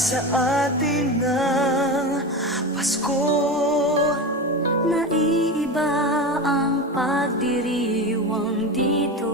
sa atin ng Pasko. Naiiba ang pagdiriwang dito.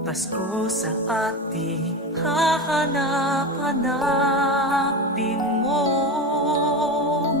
Pasko sa ating hahanap-hanapin mo.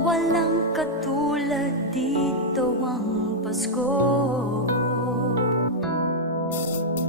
Walang katulad dito ang Pasko.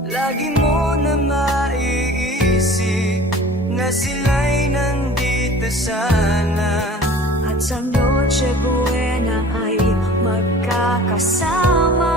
Lagi mo na maiisip na sila'y nandito sana, At sa Noche Buena ay magkakasama.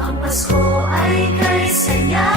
Ang Pasko ay kay saya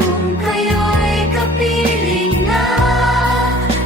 kung kayo'y kapiling na.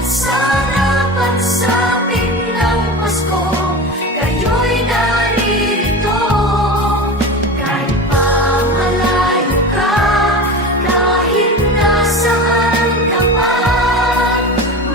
Sana pagsapit ng Pasko, kayo'y naririto. Kahit pa malayo ka, kahit nasaan ka pa,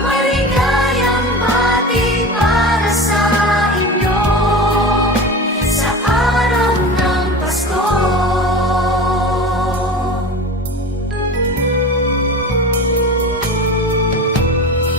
maligayang bati para sa inyo sa araw ng Pasko.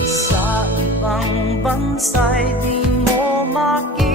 sa ibang bansa'y di mo makikita.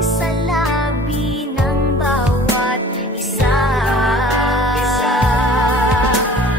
Isa labi ng bawat isa.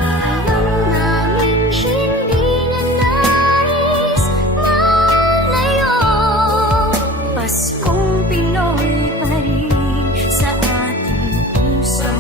Alam namin hindi na nais malayo. Paskong Pinoy pa rin sa ating puso.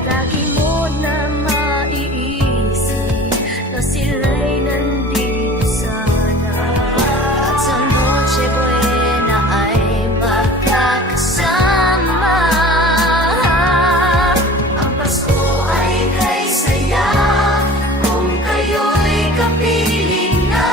Lagi mo na maiisip na sila'y nandito sana. At sa Noche Buena ay magkakasama. Ang Pasko ay kay saya kung kayo'y kapiling na.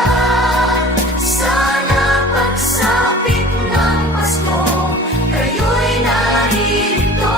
Sana pagsapit ng Pasko, kayo'y naririto.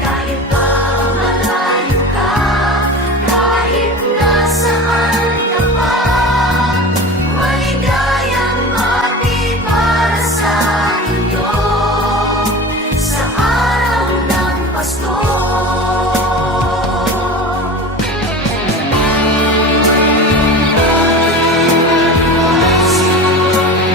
Kahit pa malayo ka, kahit nasaan ka pa, maligayang bati para sa inyo sa araw ng Pasko.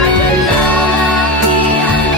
At lalaki ang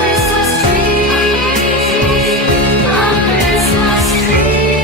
Christmas tree, ang Christmas tree.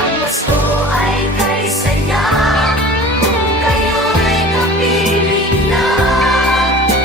Ang Pasko ay kay saya kung kayo'y kapiling na.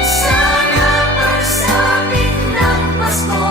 Sana pagsapit ng Pasko,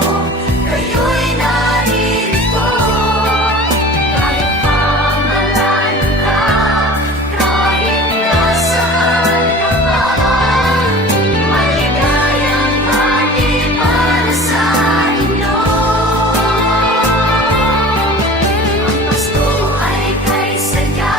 kayo'y naririto. Kahit pa malayo ka, kahit nasaan ka pa, maligayang bati para sa inyo. Ang Pasko ay kay saya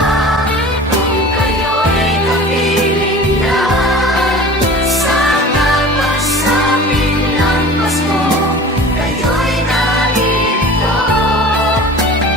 kung kayo'y kapiling na. Sana pagsapit ng Pasko, kayo'y naririto.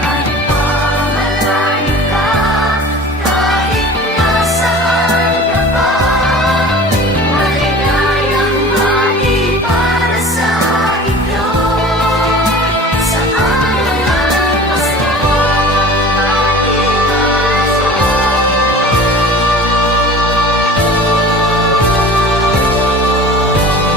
Kahit pa malayo ka, kahit nasaan ka pa, maligayang bati para sa inyo sa araw ng Pasko.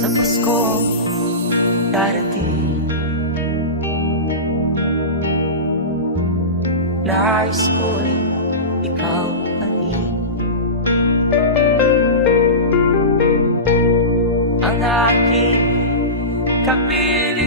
Sa Pasko darating, nais ko'y ikaw pa rin. kapiling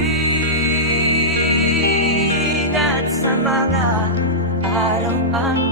at sa mga araw ang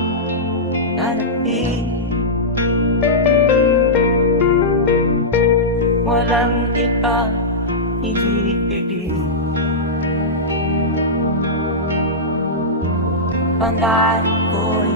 darating. Walang iba ididilig, pangarap ko'y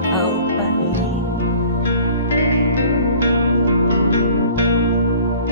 ikaw pa rin.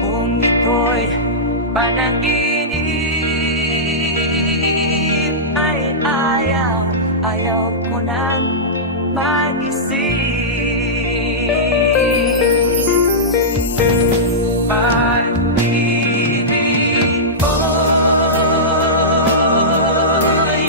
Kung ito'y panaginip ay ayaw ko nang mag-isip. Pag-ibig ko'y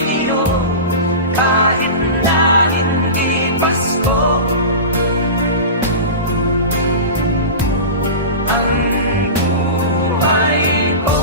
iyong kahit na hindi Pasko. Ang buhay ko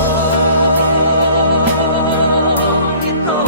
ito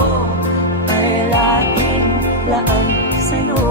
ay laging laan sa'yo.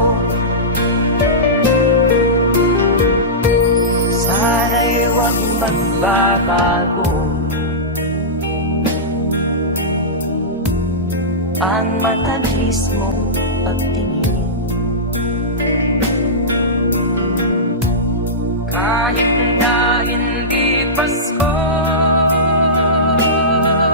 Sana'y huwag magbabago ang matamis mong pagtingin. Kahit na hindi Pasko,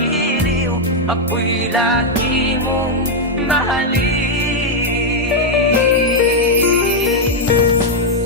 iliw ako'y lagi mong mahalin.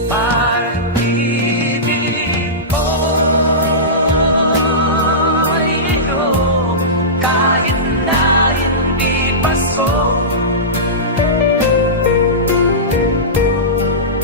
Pag-ibig ko'y iyong kahit na hindi Pasko.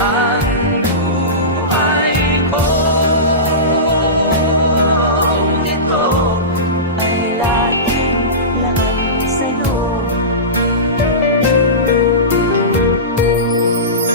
Ang buhay ko ito ay laging laan sa'yo.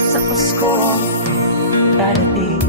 Sa Pasko darating,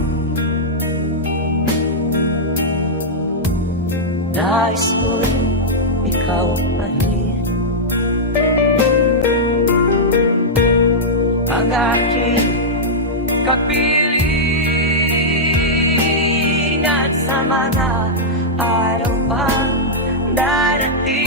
nais ko'y ikaw pa rin. Ang aking kapiling at sa mga araw pang darating.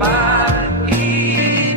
Pag-ibig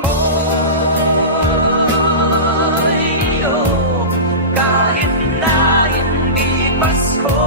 ko'y iyong kahit na hindi Pasko.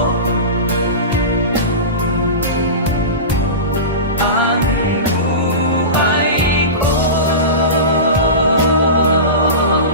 Ang buhay ko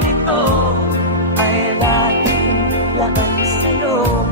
ito ay laging laan sa'yo.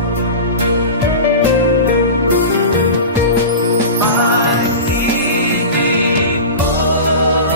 Pag-ibig ko'y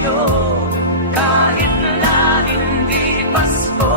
iyong kahit na hindi Pasko.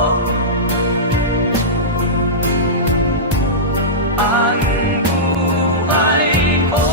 Ang buhay ko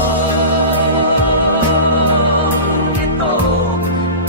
ito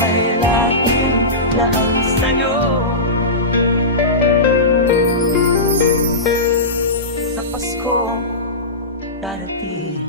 ay laging laan sa'yo. Sa Pasko darating,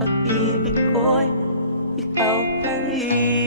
pag-ibig ko'y ikaw pa rin.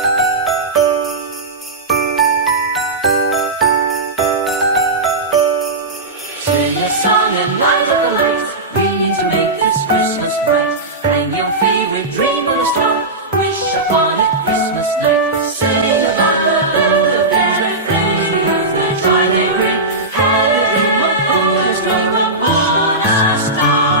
Sing a song and light up the lights. We need to make this Christmas bright. Hang your favorite dream on a star. Wish upon it Christmas night. Sing about the birth of Mary, praise the joy they bring. Have a dream of hope and strength upon a star.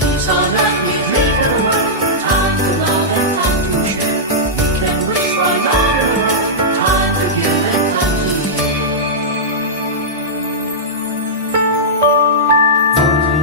Peace on earth we dream for the world. Time to love and time to share. We can wish for another world. Time to give and time to give.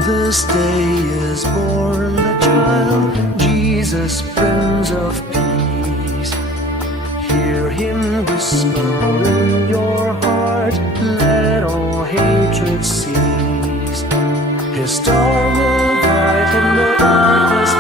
This day is born the child, Jesus, Prince of Peace. Hear him whisper in your heart, let all hatred cease. His star will brighten the darkness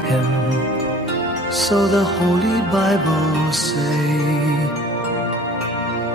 Bethlehem, so the Holy Bible say.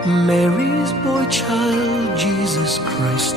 Mary's boy child, Jesus Christ,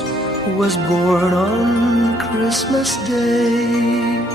was born on Christmas Day.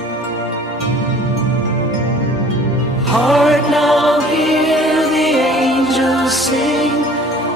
Hark now, hear the angels sing,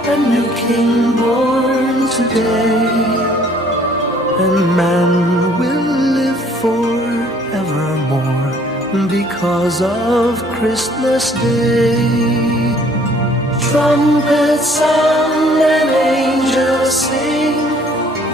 a new King born today, and man will live forevermore because of Christmas Day. Trumpets sound and angels sing,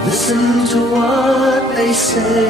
listen to what they say,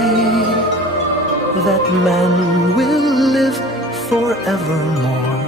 that man will live forevermore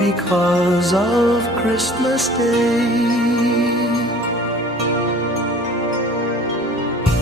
because of Christmas Day.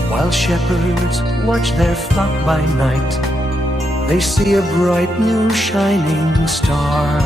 While shepherds watch their flock by night, they see a bright new shining star.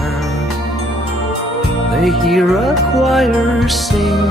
They hear a choir sing,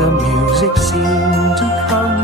the music seemed to come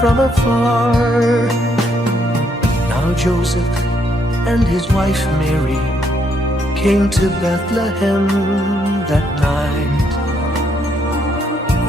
from afar. Now Joseph and his wife Mary came to Bethlehem that night.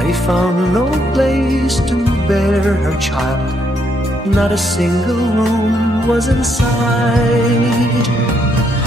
They found no place to bear her child, not a single room was in sight.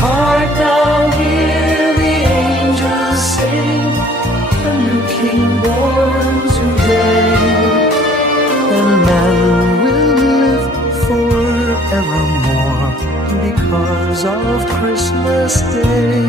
Hark now, hear the angels sing, a new King born today, and man will live forevermore because of Christmas Day.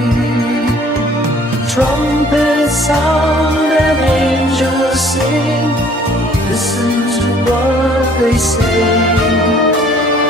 Trumpets sound and angels sing, listen to what they say,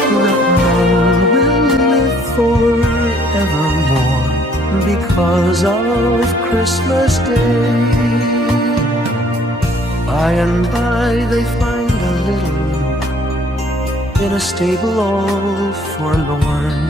that man will live forevermore because of Christmas Day. By and by they find a little nook in a stable all forlorn,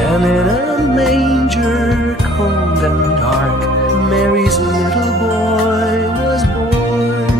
and in a manger cold and dark, Mary's little boy was born.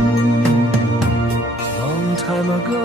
Long time ago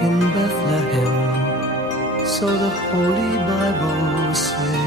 in Bethlehem, so the Holy Bible say.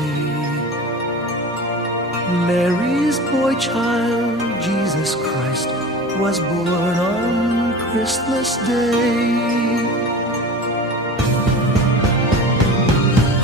Mary's boy child, Jesus Christ, was born on Christmas Day.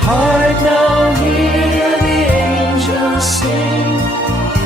Hark now, hear the angels sing,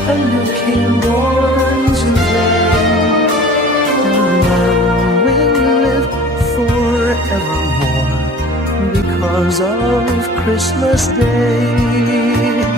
a new King born today, and man will live forevermore because of Christmas Day.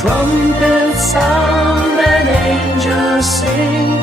Trumpets sound and angels sing,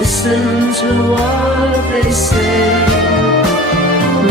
listen to what they say,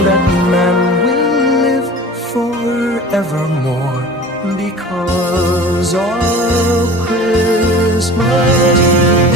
that man will live forevermore because of Christmas Day.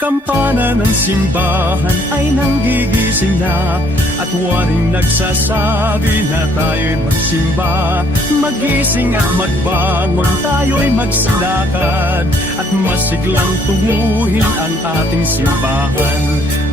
Kampana ng simbahan ay nanggigising na, at waring nagsasabi na tayo'y magsimba. Magising at magbangon, tayo'y magsilakad, at masiglang tunguhin ang ating simbahan.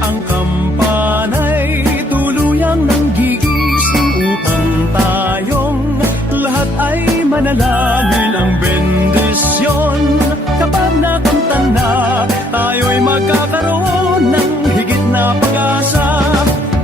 Ang kampana'y tuluyang nanggigising upang tayong lahat ay manalangin ang bendisyon. Kapag nakanta na, tayo'y magkakaroon ng higit na pag-asa.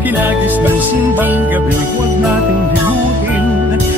Hinagis ng simbang gabi, huwag nating limutin,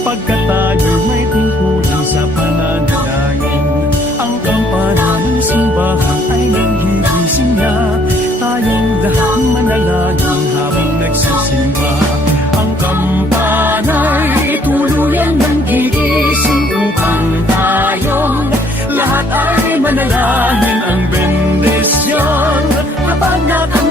pagkat tayo'y may tungkulin sa pananalangin. Ang kampana ng simbahan ay nanggigising na, tayong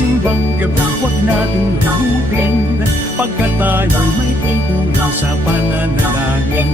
simbang gabi, huwag natin lupin, pagkat tayo'y may tungkulin sa pananalangin.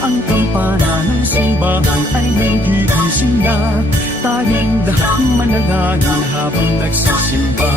Ang kampana ng simbahan ay nanggigising na, tayong lahat manalangin habang nagsisimba.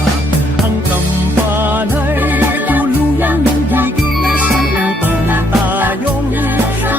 Ang kampana'y tuluyang nanggigising upang tayong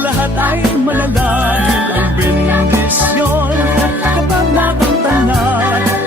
lahat ay manalangin. Ang bendisyon kapag nakanta na,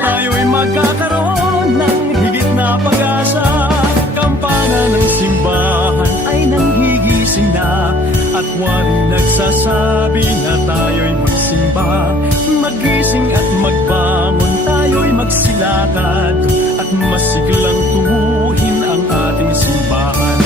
tayo'y magkakaroon ng higit na pag-asa. Kampana ng simbahan ay nanghigising na, at waring nagsasabi na tayo'y magsimba. Magising at magbangon, tayo'y magsilakad, at masiglang tuwuhin ang ating simbahan.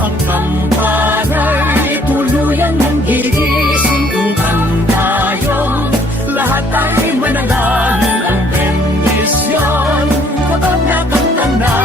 Ang kampana'y tuluyang nanghigising upang tayong lahat ay manalangin. Ang bendisyon kapag nakanta na,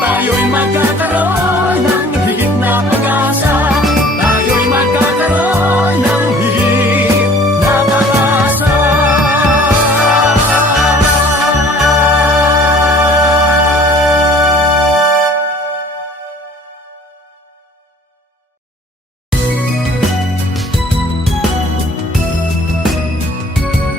tayo'y magkakaroon ng higit na pag-asa. Tayo'y magkakaroon ng higit na pag-asa.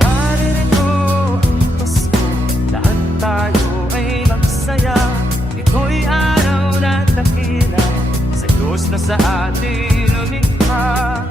Naririto ang Pasko, lahat tayo ay magsaya. Ito'y araw na dakila sa Diyos na sa atin lumikha.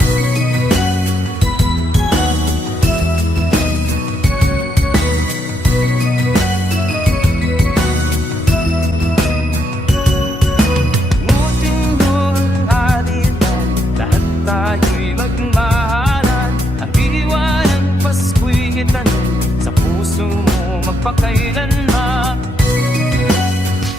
Ngutin mo ang alitan, lahat tayo'y magmahalan. Ang diwa ng Pasko'y itanong sa puso mo magpakailanman.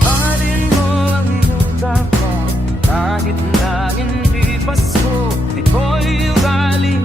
Mahalin mo ang iyong kapwa, kahit na hindi Pasko. Ito'y ugali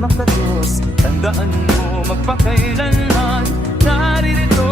makadiyos, tandaan mo magpakailanman. Naririto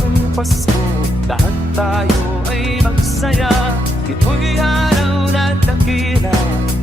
ang Pasko, lahat tayo ay magsaya. Ito'y araw na dakila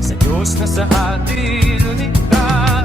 sa Diyos na sa atin lumikha.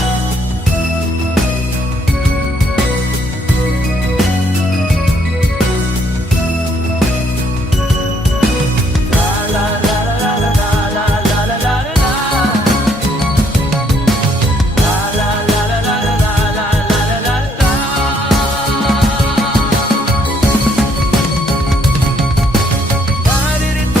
Naririto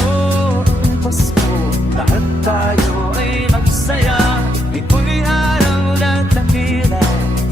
ang Pasko, lahat tayo ay magsaya. Ito'y araw na dakila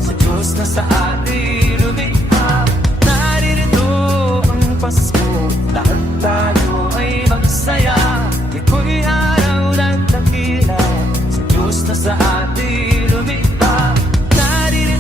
sa Diyos na sa atin lumikha. Naririto ang Pasko, lahat tayo ay magsaya. Ito'y araw na dakila sa Diyos na sa atin lumikha. Naririto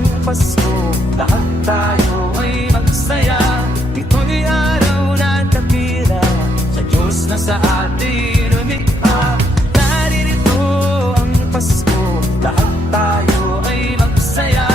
ang Pasko, lahat tayo ay magsaya. Ito'y araw na dakila sa Diyos na sa atin lumikha. Naririto ang Pasko, lahat tayo ay magsaya.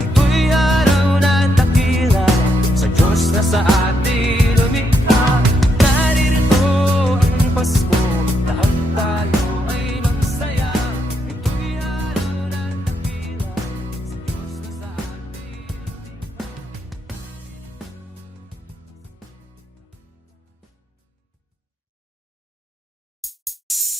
Ito'y araw na dakila sa Diyos na sa atin lumikha. Naririto ang Pasko, lahat tayo ay magsaya. Ito'y araw na dakila sa Diyos na sa atin.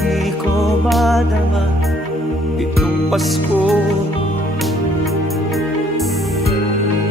Hindi ko madama itong Pasko,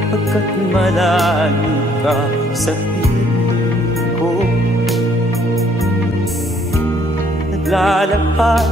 pagkat malayo ka sa piling ko. Naglalakad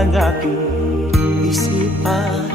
ang aking isipan,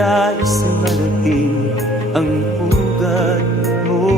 Nais marating ang ugat mo.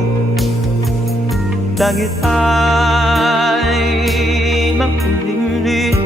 Langit ay makulimlim,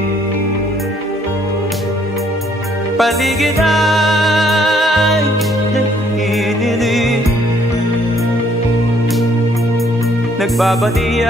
paligid ay nagdidilim. Nagbabalian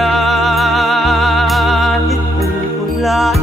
itong ulan,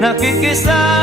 nakikisama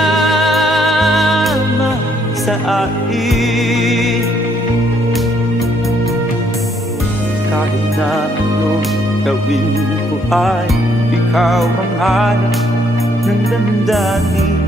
sa akin. Kahit na anong gawin ko ay ikaw ang hanap ng damdamin.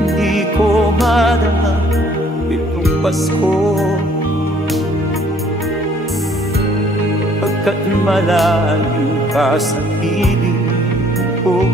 Hindi ko madama itong Pasko, pagkat malayo ka sa piling ko.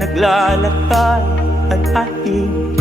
Naglalakad ang aking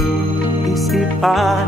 isipan,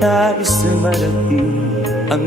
nais na marating ang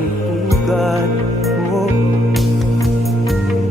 ugat mo.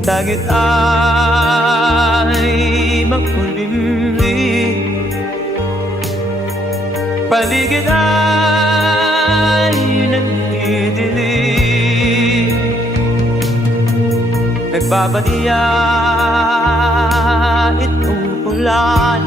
Langit ay makulimlim, paligid ay nagdidilim. Nagbabaliya itong ulan,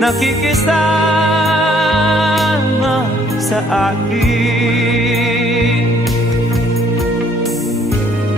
nakikisama sa akin.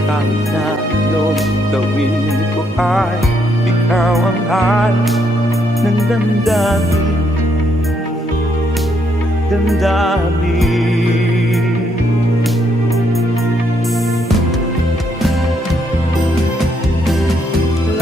Kahit na anong gawin ko ay ikaw ang hanap ng damdamin.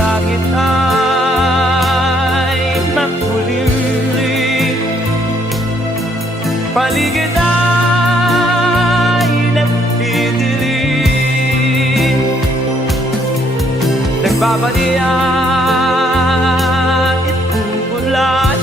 Langit ay makulimlim, paligid ay nagdidilim. Nagbabaliya itong ulan,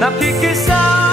nakikisama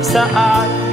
sa akin.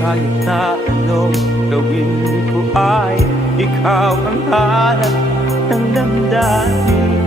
Kahit na anong gawin ko ay ikaw ang hanap ng damdamin.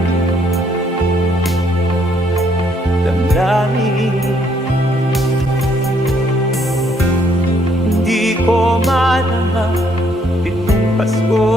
Hindi ko madama itong Pasko,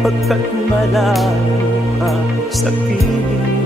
pagkat malayo ka sa piling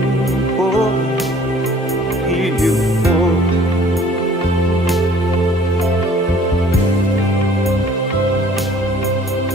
ko. Iliw mo,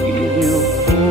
iliw mo.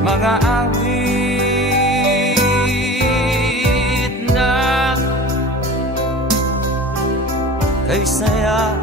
Mga awit na kay saya,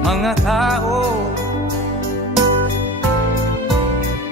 mga tao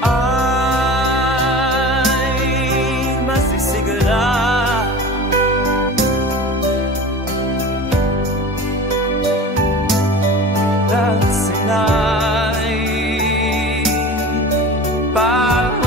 ay masisigla. At sila'y parang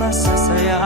masasaya.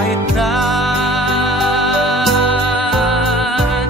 Kahit na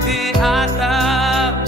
di alam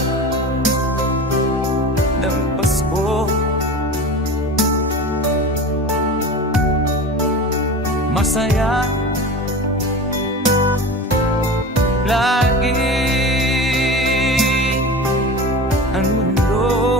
ng Pasko, masaya lagi ang mundo.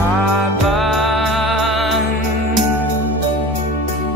Habang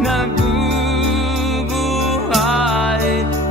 nabubuhay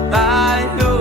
tayo,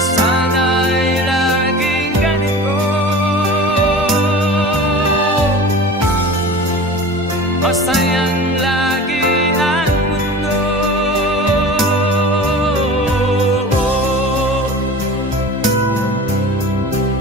sana'y laging ganito, masayang lagi ang mundo.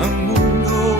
Ang mundo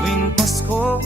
tuwing Pasko,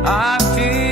ating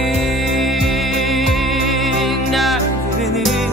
naririnig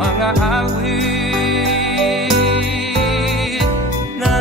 mga awit na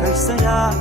kay saya.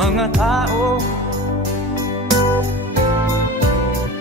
Mga tao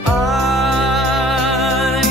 ay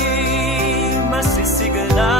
masisigla,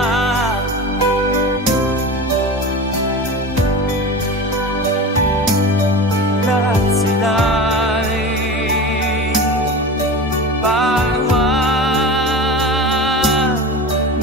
lahat sila'y bawat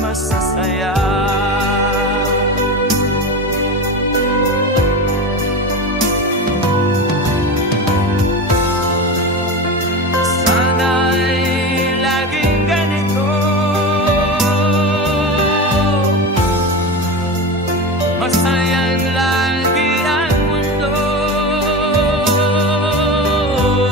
masasaya.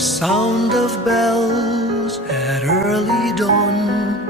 sound of bells at early dawn,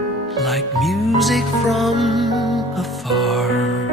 like music from afar.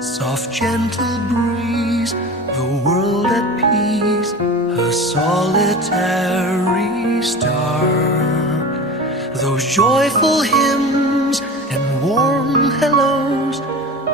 Soft, gentle breeze, the world at peace, a solitary star. Those joyful hymns and warm hellos,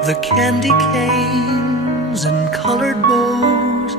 the candy canes and colored bows,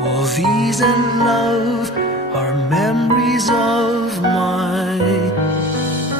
all these and love are memories of my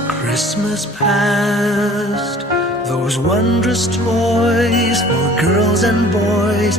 Christmas past. Those wondrous toys for girls and boys,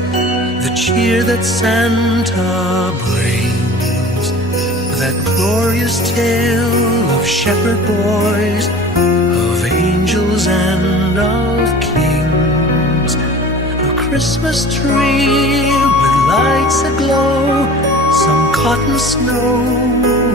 the cheer that Santa brings, that glorious tale of shepherd boys, of angels and of kings. A Christmas tree with lights aglow, some cotton snow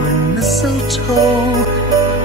and mistletoe,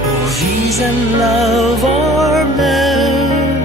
all these and love are memories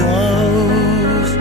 of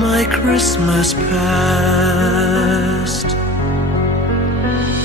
my Christmas past.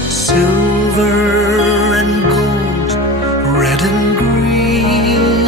Silver and gold, red and green,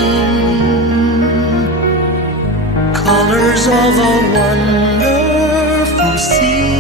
colors of a wonderful scene.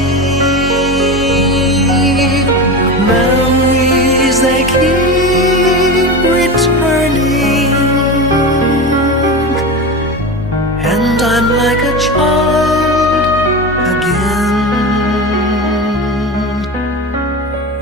Memories they keep returning, and I'm like a child again.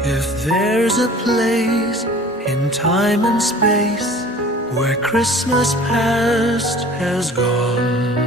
If there's a place in time and space where Christmas past has gone,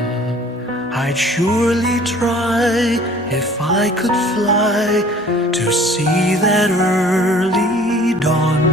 I'd surely try, if I could fly, to see that early dawn,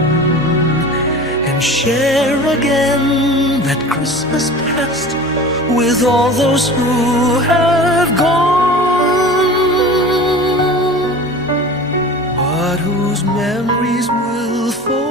and share again that Christmas past with all those who have gone, but whose memories will forever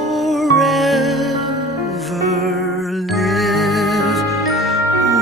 live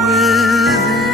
within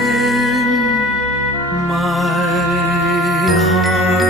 my heart.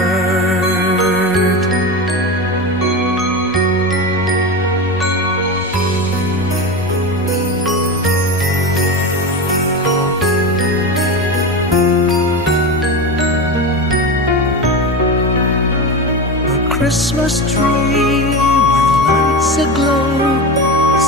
A Christmas tree with lights aglow,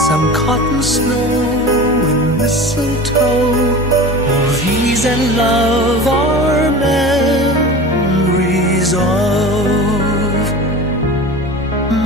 some cotton snow and mistletoe, all these and love are memories of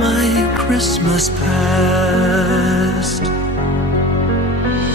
my Christmas past.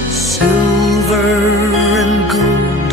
Silver and gold,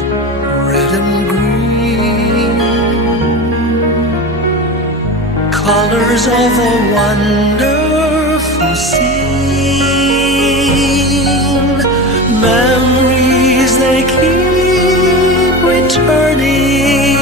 red and green, colors of a wonderful scene. Memories they keep returning,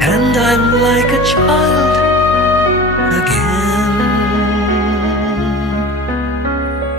and I'm like a child again.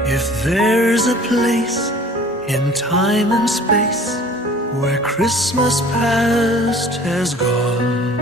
If there's a place in time and space where Christmas past has gone,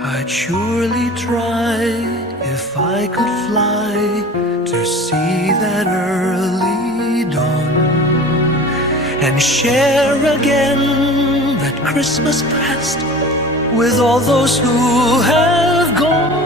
I'd surely try, if I could fly, to see that early dawn, and share again that Christmas past with all those who have gone,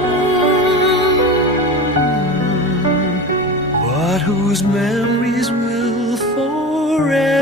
but whose memories will forever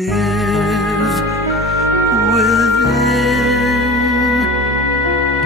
live within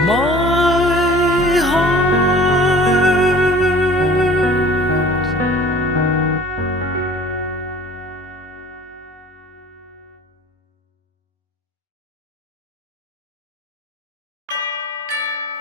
my heart.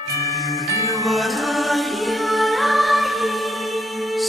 Do you hear what I hear?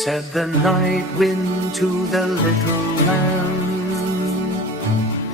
Said the night wind to the little lamb.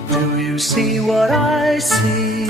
Do you see what I see?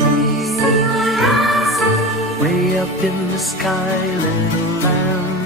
Way up in the sky, little lamb.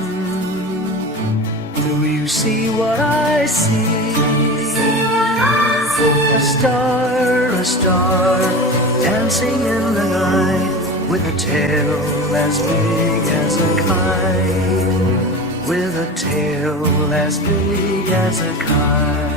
Do you see what I see? a star, dancing in the night, with a tail as big as a kite, with a tail as big as a kite.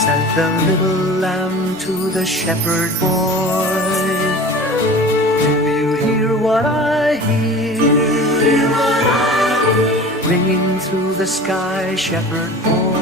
Said the little lamb to the shepherd boy, do you hear what I hear? Ringing through the sky, shepherd boy,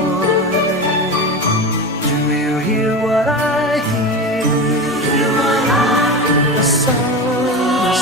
do you hear what I hear? The song,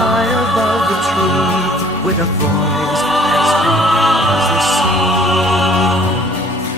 high above the tree, with a voice as big as the sea,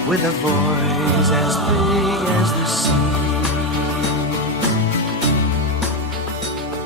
with a voice as big as the sea.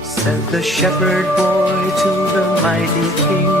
Said the shepherd boy to the mighty king,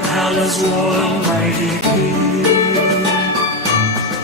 palace warm, mighty king.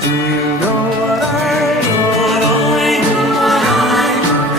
Do you know what I know?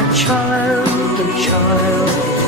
A child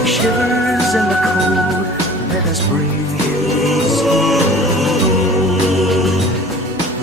shivers in the cold. Let us bring him silver.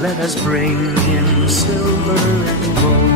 Let us bring him silver and gold.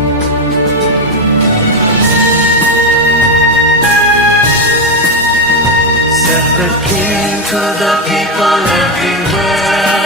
Said the king to the people everywhere,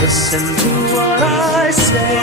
listen to what I say.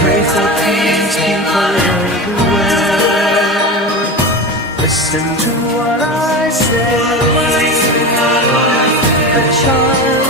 Pray for peace, people everywhere. Listen to what I say. The child,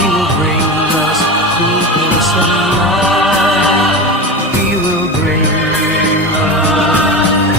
he will bring us through peace and life. He will bring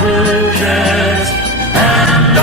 visions and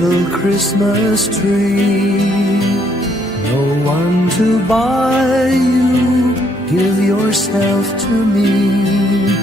little Christmas tree. No one to buy you, give yourself to me.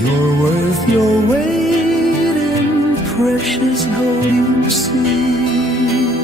You're worth your weight in precious gold, you see.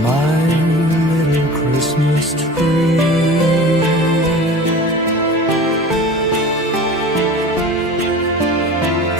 My little Christmas tree.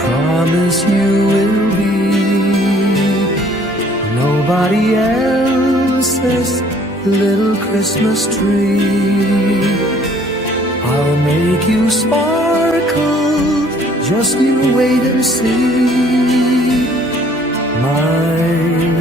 Promise you will be nobody else's little Christmas tree. I'll make you sparkle, just you wait and see. My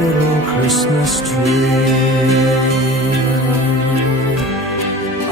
little Christmas tree.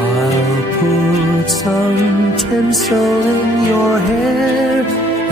I'll put some tinsel in your hair,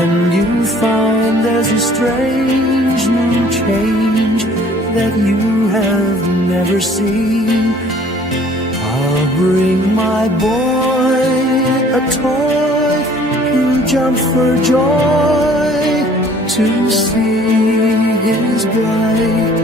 and you'll find there's a strange new change that you have never seen. I'll bring my boy a toy, he'll jump for joy to see his bright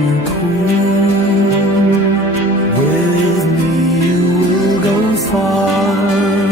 new queen. With me you will go far,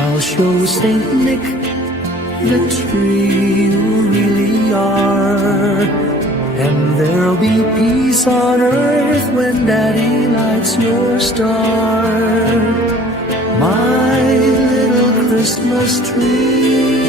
I'll show Saint Nick the tree you really are. And there'll be peace on earth when Daddy lights your star. My little Christmas tree.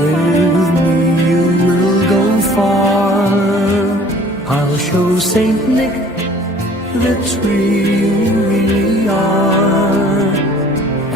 With me you will go far, I'll show Saint Nick the tree you really are.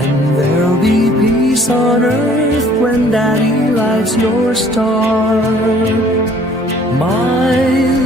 And there'll be peace on earth when Daddy lights your star. My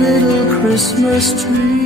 little Christmas tree.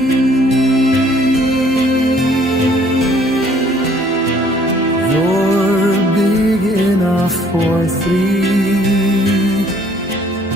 You're big enough for three,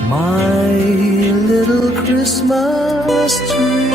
my little Christmas tree.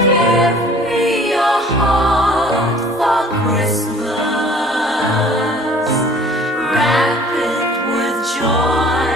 Give me your heart for Christmas. Wrap it with joy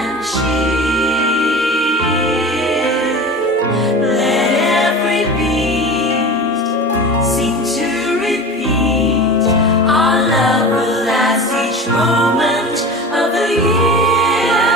and cheer. Let every beat seem to repeat. Our love will last each moment of the year.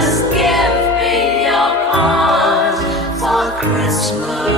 Just give me your heart for Christmas.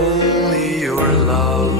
Only your love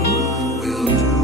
will do.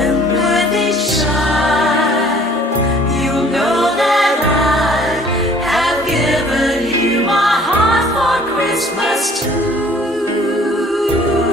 And with each child, you'll know that I have given you my heart for Christmas too.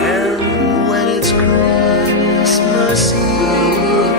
And when it's Christmas Eve,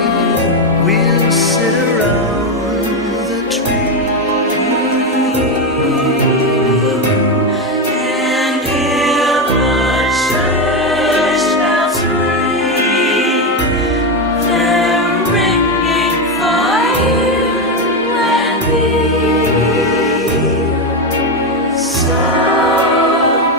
we'll sit around the tree. And hear the church bells ring. They're ringing for you and me. So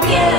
give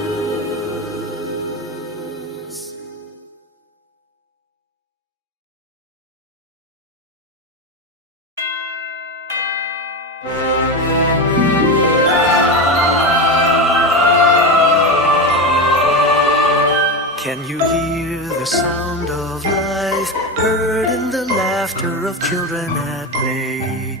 Can you hear the sound of life heard in the laughter of children at play?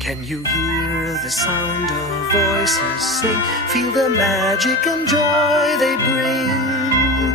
Can you hear the sound of voices sing? Feel the magic and joy they bring.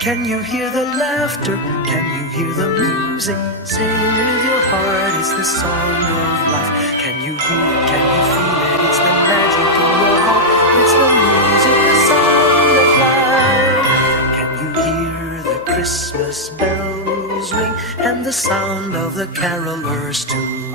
Can you hear the laughter? Can you hear the music? Sing with your heart, it's the song of life. Can you hear it? Can you feel it? It's the magic in your heart. It's the music, the sound of life. Can you hear the Christmas bells ring and the sound of the carolers too?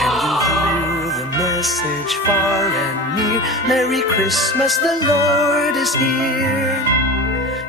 Can you hear the message far and near? Merry Christmas, the Lord is here.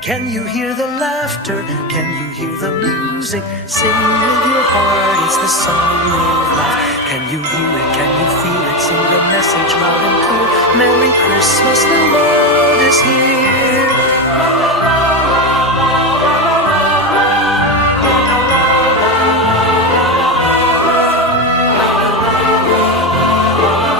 Can you hear the laughter? Can you hear the music? Sing with your heart, it's the song of life. Can you hear it? Can you feel it? Sing the message loud and clear. Merry Christmas, the Lord is here.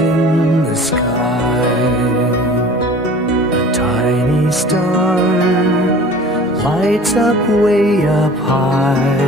In the sky, a tiny star lights up way up high.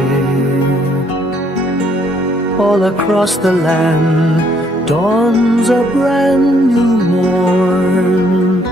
All across the land dawns a brand new morn.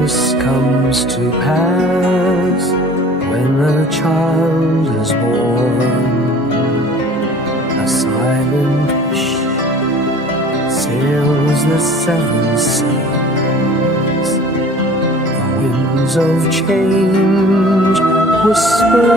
This comes to pass when a child is born. A silent wish sails the seven seas. The winds of change whisper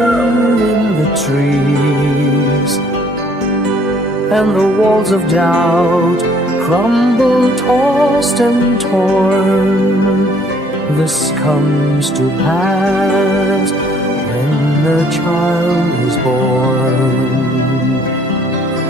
in the trees, and the walls of doubt crumble, tossed and torn. This comes to pass when the child is born.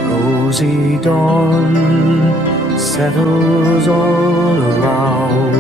Rosy dawn settles all around.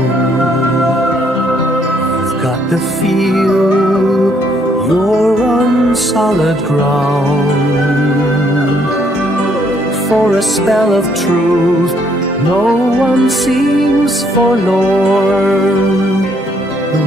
You've got the feel you're on solid ground. For a spell of truth, no one seems forlorn.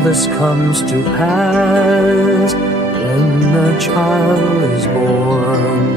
This comes to pass when a child is born.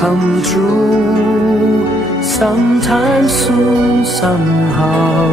come true sometime soon, somehow.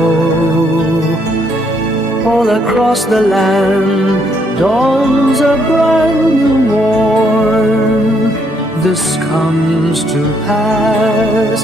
All across the land dawns a brand new morn. This comes to pass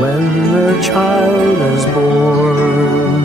when the child is born.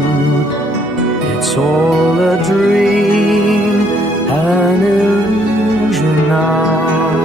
It's all a dream, an illusion now.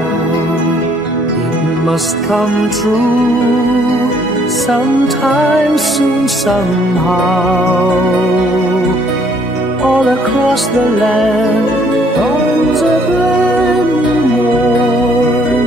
It must come true sometime soon, somehow. All across the land dawns a brand new morn.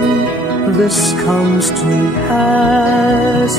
This comes to pass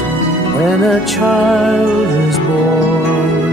when a child is born.